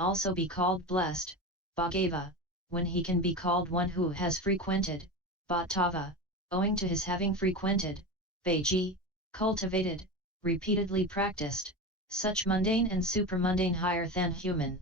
also be called blessed, bhagava, when he can be called one who has frequented, bhava, owing to his having frequented, bhaji, cultivated, repeatedly practiced, such mundane and supramundane higher than human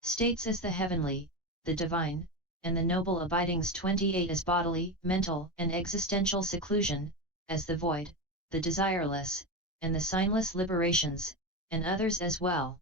states as the heavenly, the divine, and the noble abidings 28 as bodily, mental, and existential seclusion, as the void, the desireless, and the signless liberations, and others as well.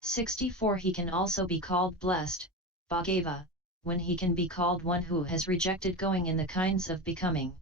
64 He can also be called blessed, bhagava, when he can be called one who has rejected going in the kinds of becoming.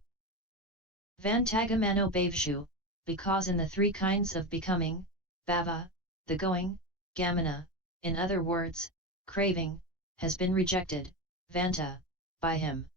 Vantagamano bhavesu, because in the three kinds of becoming, bhava, the going, gamana, in other words, craving, has been rejected, vanta, by him.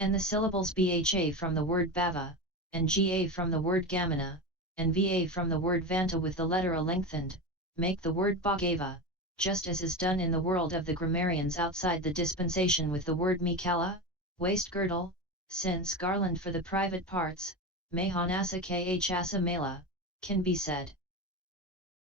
And the syllables bha from the word bhava, and ga from the word gamana, and va from the word vanta with the letter a lengthened, make the word bhagava, just as is done in the world of the grammarians outside the dispensation with the word mekhala, waist-girdle, since garland for the private parts, MEhanassa KHAssa maLÁ, can be said.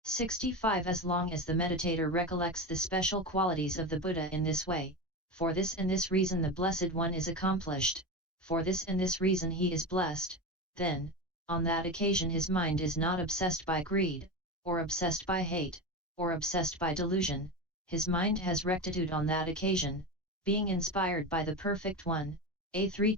65 As long as the meditator recollects the special qualities of the Buddha in this way, for this and this reason the Blessed One is accomplished, for this and this reason he is blessed, then, on that occasion his mind is not obsessed by greed, or obsessed by hate, or obsessed by delusion, his mind has rectitude on that occasion, being inspired by the Perfect One, A3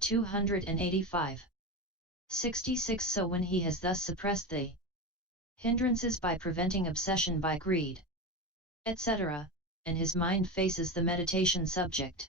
285. 66 So when he has thus suppressed the hindrances by preventing obsession by greed, etc., and his mind faces the meditation subject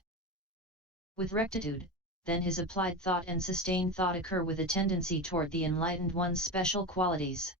with rectitude, then his applied thought and sustained thought occur with a tendency toward the enlightened one's special qualities.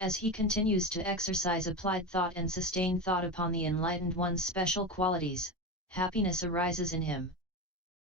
As he continues to exercise applied thought and sustained thought upon the enlightened one's special qualities, happiness arises in him.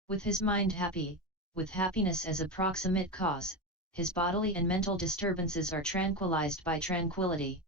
With his mind happy, with happiness as a proximate cause, his bodily and mental disturbances are tranquilized by tranquility.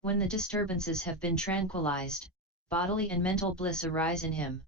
When the disturbances have been tranquilized, bodily and mental bliss arise in him.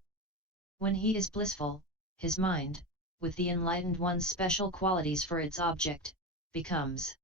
When he is blissful, his mind, with the enlightened one's special qualities for its object, becomes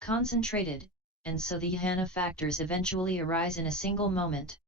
concentrated, and so the jhana factors eventually arise in a single moment.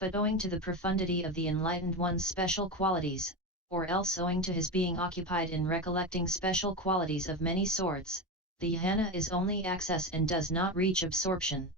But owing to the profundity of the enlightened one's special qualities, or else owing to his being occupied in recollecting special qualities of many sorts, the jhana is only access and does not reach absorption.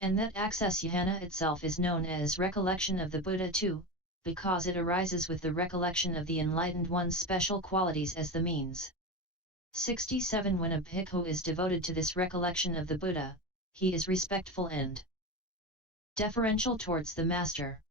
And that access jhana itself is known as recollection of the Buddha too, because it arises with the recollection of the enlightened one's special qualities as the means. 67 When a bhikkhu is devoted to this recollection of the Buddha, he is respectful and deferential towards the master.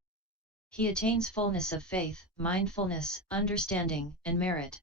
He attains fullness of faith, mindfulness, understanding, and merit.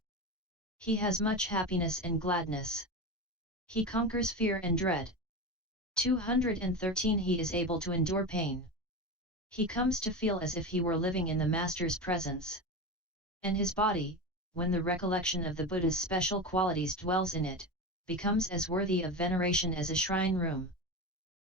He has much happiness and gladness. He conquers fear and dread. 213 He is able to endure pain. He comes to feel as if he were living in the master's presence. And his body, when the recollection of the Buddha's special qualities dwells in it, becomes as worthy of veneration as a shrine room.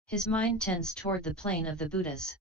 His mind tends toward the plane of the Buddhas.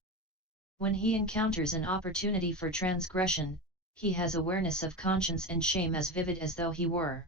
When he encounters an opportunity for transgression, he has awareness of conscience and shame as vivid as though he were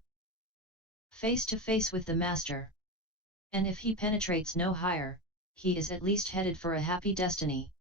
face to face with the master. And if he penetrates no higher, he is at least headed for a happy destiny.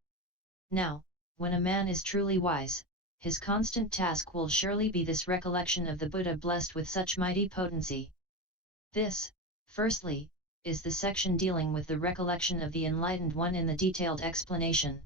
Now, when a man is truly wise, his constant task will surely be this recollection of the Buddha blessed with such mighty potency. This, firstly, is the section dealing with the recollection of the enlightened one in the detailed explanation.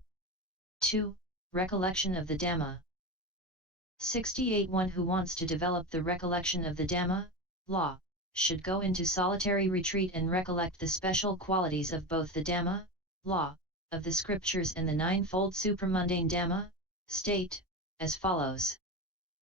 2. Recollection of the Dhamma. 68 One who wants to develop the recollection of the Dhamma, law, should go into solitary retreat and recollect the special qualities of both the Dhamma, law, of the scriptures and the ninefold supramundane Dhamma, state, as follows.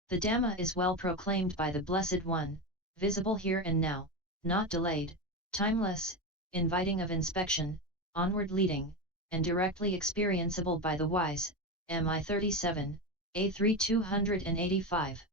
The Dhamma is well proclaimed by the Blessed One, visible here and now, not delayed, timeless, inviting of inspection, onward leading, and directly experienceable by the wise, MI 37, A3 285.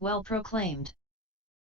Well proclaimed.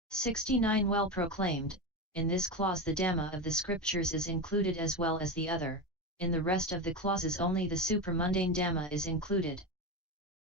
69 Well proclaimed, in this clause the Dhamma of the scriptures is included as well as the other, in the rest of the clauses only the supramundane Dhamma is included.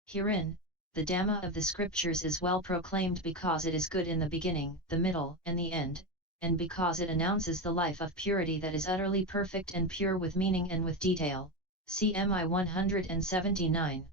Herein, the Dhamma of the scriptures is well proclaimed because it is good in the beginning, the middle, and the end, and because it announces the life of purity that is utterly perfect and pure with meaning and with detail. CMI 179.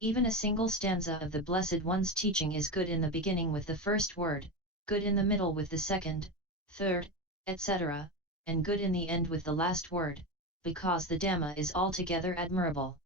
Even a single stanza of the Blessed One's teaching is good in the beginning with the first word, good in the middle with the second, third, etc., and good in the end with the last word, because the Dhamma is altogether admirable.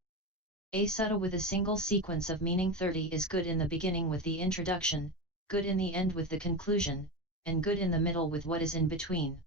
A sutta with a single sequence of meaning 30 is good in the beginning with the introduction, good in the end with the conclusion, and good in the middle with what is in between.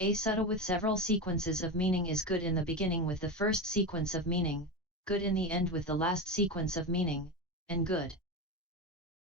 A sutta with several sequences of meaning is good in the beginning with the first sequence of meaning, good in the end with the last sequence of meaning, and good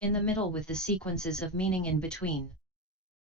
in the middle with the sequences of meaning in between.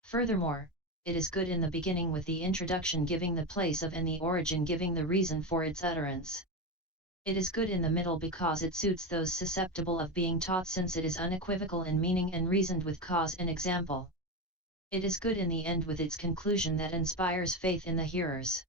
Furthermore, it is good in the beginning with the introduction giving the place of and the origin giving the reason for its utterance. It is good in the middle because it suits those susceptible of being taught since it is unequivocal in meaning and reasoned with cause and example. It is good in the end with its conclusion that inspires faith in the hearers.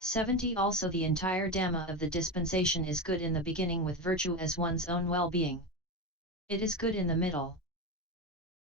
70. Also the entire Dhamma of the dispensation is good in the beginning with virtue as one's own well-being. It is good in the middle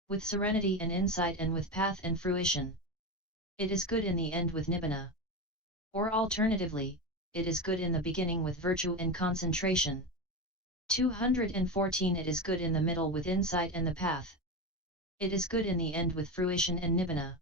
with serenity and insight and with path and fruition. It is good in the end with nibbana. Or alternatively, it is good in the beginning with virtue and concentration. 214. It is good in the middle with insight and the path. It is good in the end with fruition and nibbana.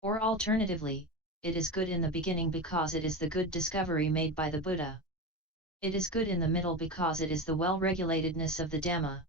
Or alternatively, it is good in the beginning because it is the good discovery made by the Buddha. It is good in the middle because it is the well-regulatedness of the Dhamma.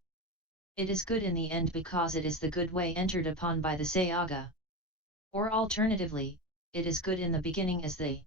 It is good in the end because it is the good way entered upon by the Sangha. Or alternatively, it is good in the beginning as the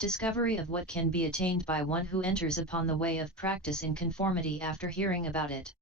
discovery of what can be attained by one who enters upon the way of practice in conformity after hearing about it.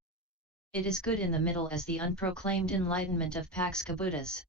It is good in the middle as the unproclaimed enlightenment of Paksha Buddhas.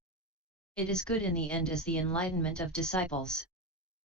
It is good in the end as the enlightenment of disciples.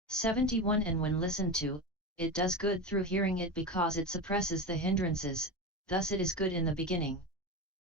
71. And when listened to, it does good through hearing it because it suppresses the hindrances, thus it is good in the beginning.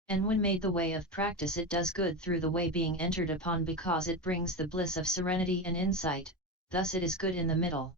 And when made the way of practice it does good through the way being entered upon because it brings the bliss of serenity and insight, thus it is good in the middle.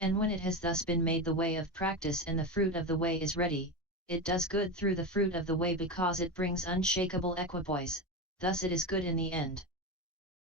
And when it has thus been made the way of practice and the fruit of the way is ready, it does good through the fruit of the way because it brings unshakable equipoise, thus it is good in the end.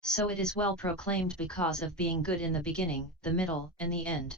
So it is well proclaimed because of being good in the beginning, the middle, and the end.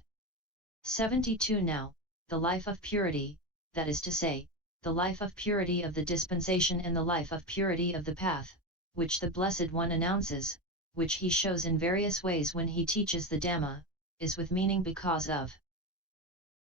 72. Now, the life of purity, that is to say, the life of purity of the dispensation and the life of purity of the path, which the Blessed One announces, which he shows in various ways when he teaches the Dhamma, is with meaning because of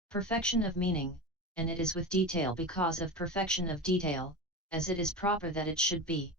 perfection of meaning, and it is with detail because of perfection of detail, as it is proper that it should be.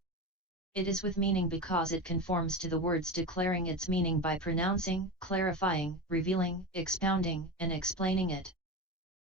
It is with meaning because it conforms to the words declaring its meaning by pronouncing, clarifying, revealing, expounding, and explaining it.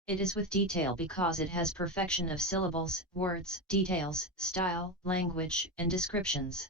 It is with detail because it has perfection of syllables, words, details, style, language, and descriptions.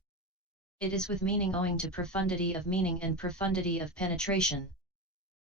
It is with meaning owing to profundity of meaning and profundity of penetration.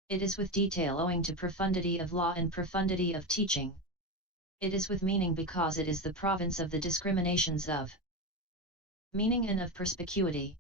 It is with detail owing to profundity of law and profundity of teaching. It is with meaning because it is the province of the discriminations of meaning and of perspicuity.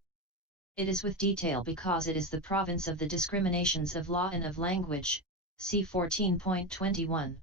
It is with detail because it is the province of the discriminations of law and of language, see 14.21.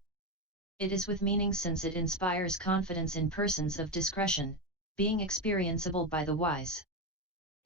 It is with meaning since it inspires confidence in persons of discretion, being experienceable by the wise.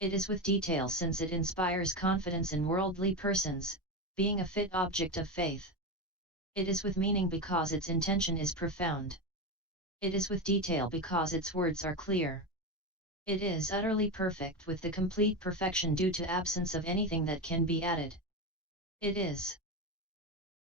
It is with detail since it inspires confidence in worldly persons, being a fit object of faith. It is with meaning because its intention is profound. It is with detail because its words are clear. It is utterly perfect with the complete perfection due to absence of anything that can be added. It is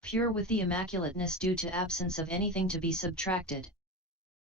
pure with the immaculateness due to absence of anything to be subtracted.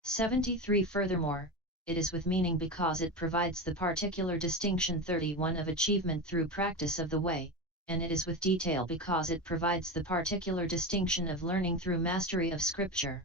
73. Furthermore, it is with meaning because it provides the particular distinction 31 of achievement through practice of the way, and it is with detail because it provides the particular distinction of learning through mastery of scripture.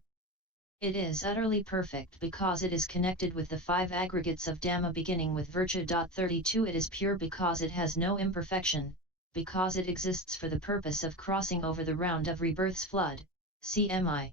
It is utterly perfect because it is connected with the five aggregates of Dhamma beginning with virtue. 32. It is pure because it has no imperfection, because it exists for the purpose of crossing over the round of rebirth's flood, CMI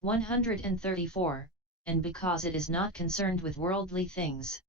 134, and because it is not concerned with worldly things.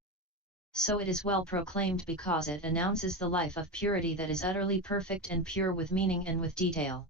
So it is well proclaimed because it announces the life of purity that is utterly perfect and pure with meaning and with detail.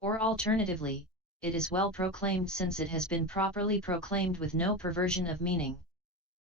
Or alternatively, it is well proclaimed since it has been properly proclaimed with no perversion of meaning.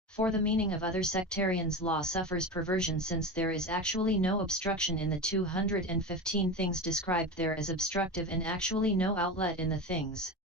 For the meaning of other sectarians, law suffers perversion since there is actually no obstruction in the 215 things described there as obstructive and actually no outlet in the things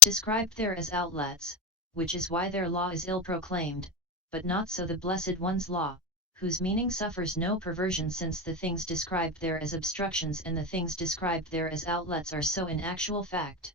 described there as outlets, which is why their law is ill-proclaimed, but not so the Blessed One's law, whose meaning suffers no perversion since the things described there as obstructions and the things described there as outlets are so in actual fact.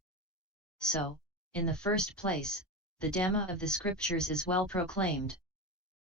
So, in the first place, the Dhamma of the scriptures is well proclaimed.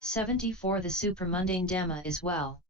74 The supramundane Dhamma is well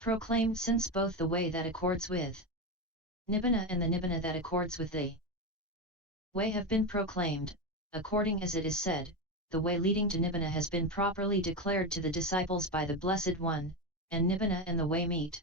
proclaimed since both the way that accords with Nibbana and the Nibbana that accords with the way have been proclaimed, according as it is said, the way leading to Nibbana has been properly declared to the disciples by the Blessed One, and Nibbana and the way meet.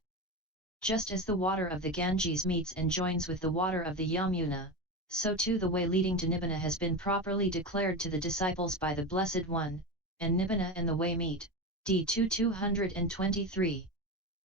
Just as the water of the Ganges meets and joins with the water of the Yamuna, so too the way leading to Nibbana has been properly declared to the disciples by the Blessed One, and Nibbana and the way meet. D. 223.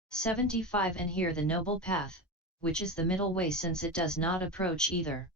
75 And here the noble path, which is the middle way since it does not approach either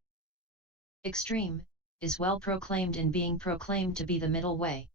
extreme, is well proclaimed in being proclaimed to be the middle way.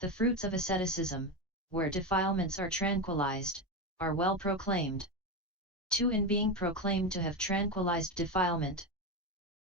The fruits of asceticism, where defilements are tranquilized, are well proclaimed. 2 In being proclaimed to have tranquilized defilement.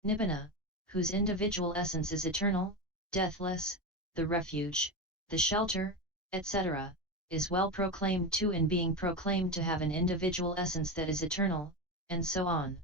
Nibbana, whose individual essence is eternal, deathless, the refuge, the shelter, etc., is well proclaimed too in being proclaimed to have an individual essence that is eternal, and so on.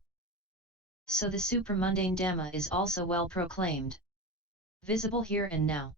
So the supramundane Dhamma is also well proclaimed. Visible here and now.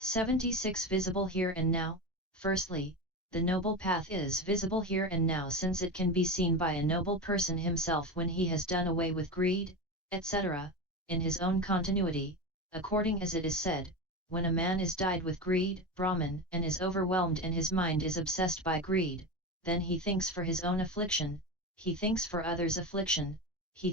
76 Visible here and now. Firstly, the noble path is visible here and now since it can be seen by a noble person himself when he has done away with greed, etc., in his own continuity, according as it is said, when a man is dyed with greed, Brahman, and is overwhelmed and his mind is obsessed by greed, then he thinks for his own affliction, he thinks for others' affliction, he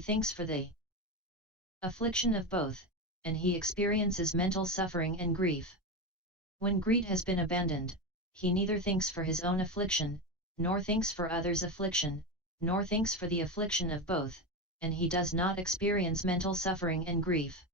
thinks for the affliction of both, and he experiences mental suffering and grief. When greed has been abandoned, he neither thinks for his own affliction, nor thinks for others' affliction, nor thinks for the affliction of both, and he does not experience mental suffering and grief.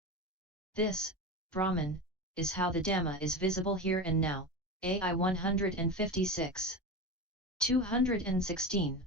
This, Brahman, is how the Dhamma is visible here and now. AI 156. 216.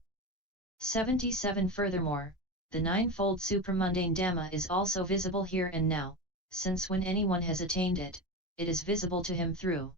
77 Furthermore, the ninefold supramundane Dhamma is also visible here and now, since when anyone has attained it, it is visible to him through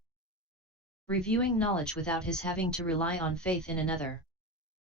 reviewing knowledge without his having to rely on faith in another.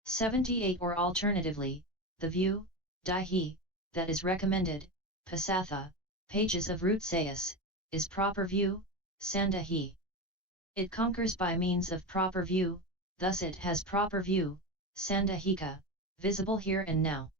78 Or alternatively, the view, Daihi, that is recommended, Pasatha, pages of root sayas, is proper view, Sandahi. It conquers by means of proper view, thus it has proper view, Sandahika, visible here and now.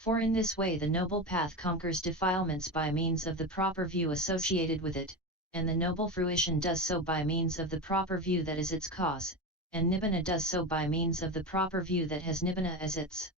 For in this way the noble path conquers defilements by means of the proper view associated with it, and the noble fruition does so by means of the proper view that is its cause, and Nibbana does so by means of the proper view that has Nibbana as its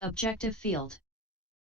objective field.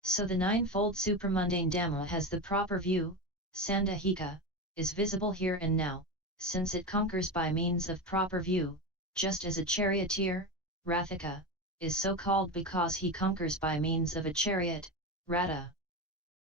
So the ninefold supramundane Dhamma has the proper view, Sandahika, is visible here and now, since it conquers by means of proper view, just as a charioteer, Rathika, is so called because he conquers by means of a chariot, Ratha.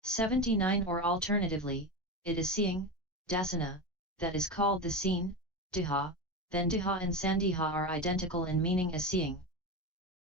79 Or alternatively, it is seeing, Dasana, that is called the seen, Diha, then Diha and Sandiha are identical in meaning as seeing.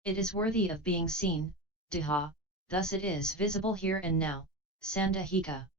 It is worthy of being seen, Diha, thus it is visible here and now, Sandahika.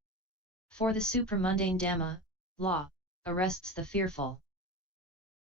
For the supramundane Dhamma, law, arrests the fearful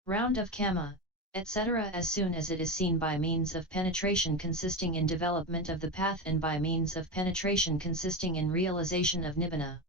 round of kama, etc. as soon as it is seen by means of penetration consisting in development of the path and by means of penetration consisting in realization of Nibbana.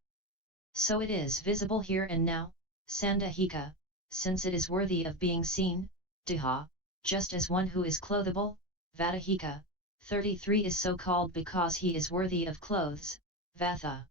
So it is visible here and now, Sandahika, since it is worthy of being seen, Diha, just as one who is clothable, Vatahika, 33 is so called because he is worthy of clothes, Vatha.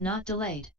Not delayed.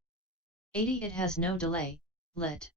80 It has no delay, lit.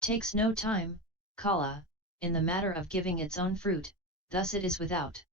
Takes no time, Kala, in the matter of giving its own fruit, thus it is without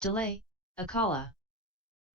delay, Akala.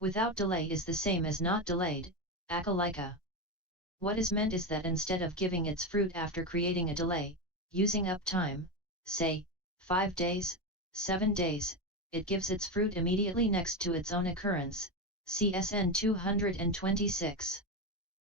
Without delay is the same as not delayed, Akalika. What is meant is that instead of giving its fruit after creating a delay, using up time, say, 5 days, 7 days, it gives its fruit immediately next to its own occurrence, CSN 226.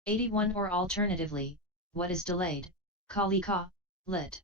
81 Or alternatively, what is delayed, kalika, lit.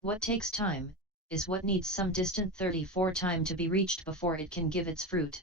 What takes time, is what needs some distant 34 time to be reached before it can give its fruit.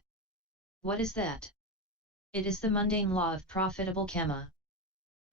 What is that? It is the mundane law of profitable karma.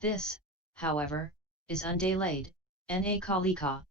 This, however, is undelayed, na kalika.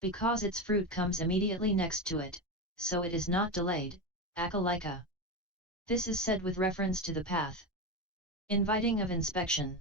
Because its fruit comes immediately next to it, so it is not delayed, akalika. This is said with reference to the path. Inviting of inspection.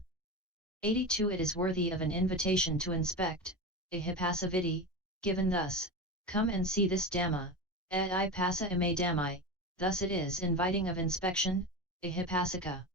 82 It is worthy of an invitation to inspect, ihipasaviti, given thus, come and see this Dhamma, I passa ime dhammai, thus it is inviting of inspection, ihipasika.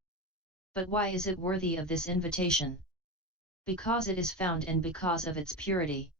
But why is it worthy of this invitation? Because it is found and because of its purity.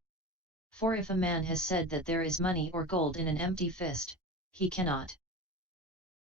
For if a man has said that there is money or gold in an empty fist, he cannot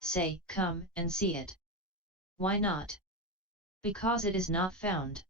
say, come and see it. Why not? Because it is not found.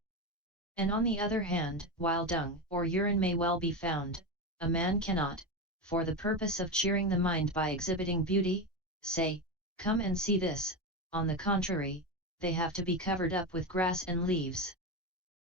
And on the other hand, while dung or urine may well be found, a man cannot, for the purpose of cheering the mind by exhibiting beauty, say, come and see this. On the contrary, they have to be covered up with grass and leaves.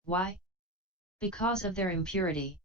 Why? Because of their impurity.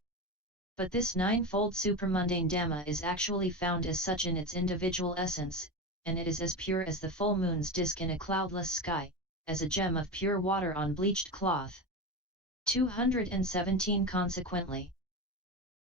But this ninefold supramundane Dhamma is actually found as such in its individual essence, and it is as pure as the full moon's disk in a cloudless sky, as a gem of pure water on bleached cloth. 217 Consequently,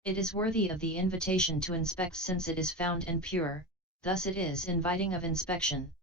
it is worthy of the invitation to inspect since it is found and pure, thus it is inviting of inspection.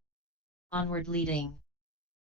Onward leading.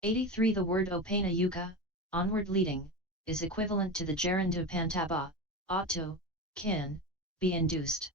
83 The word opanayuka, onward leading, is equivalent to the gerundu pantaba, ought to, can, be induced.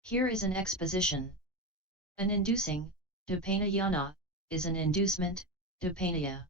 Here is an exposition. An inducing, dupanayana, is an inducement, dupanaya.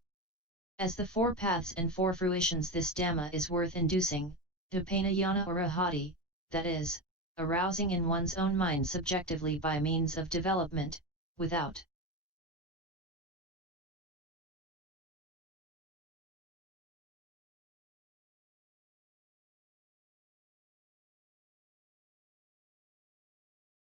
As the four paths and four fruitions this Dhamma is worth inducing, dupanayana or ahati, that is, arousing in one's own mind subjectively by means of development, without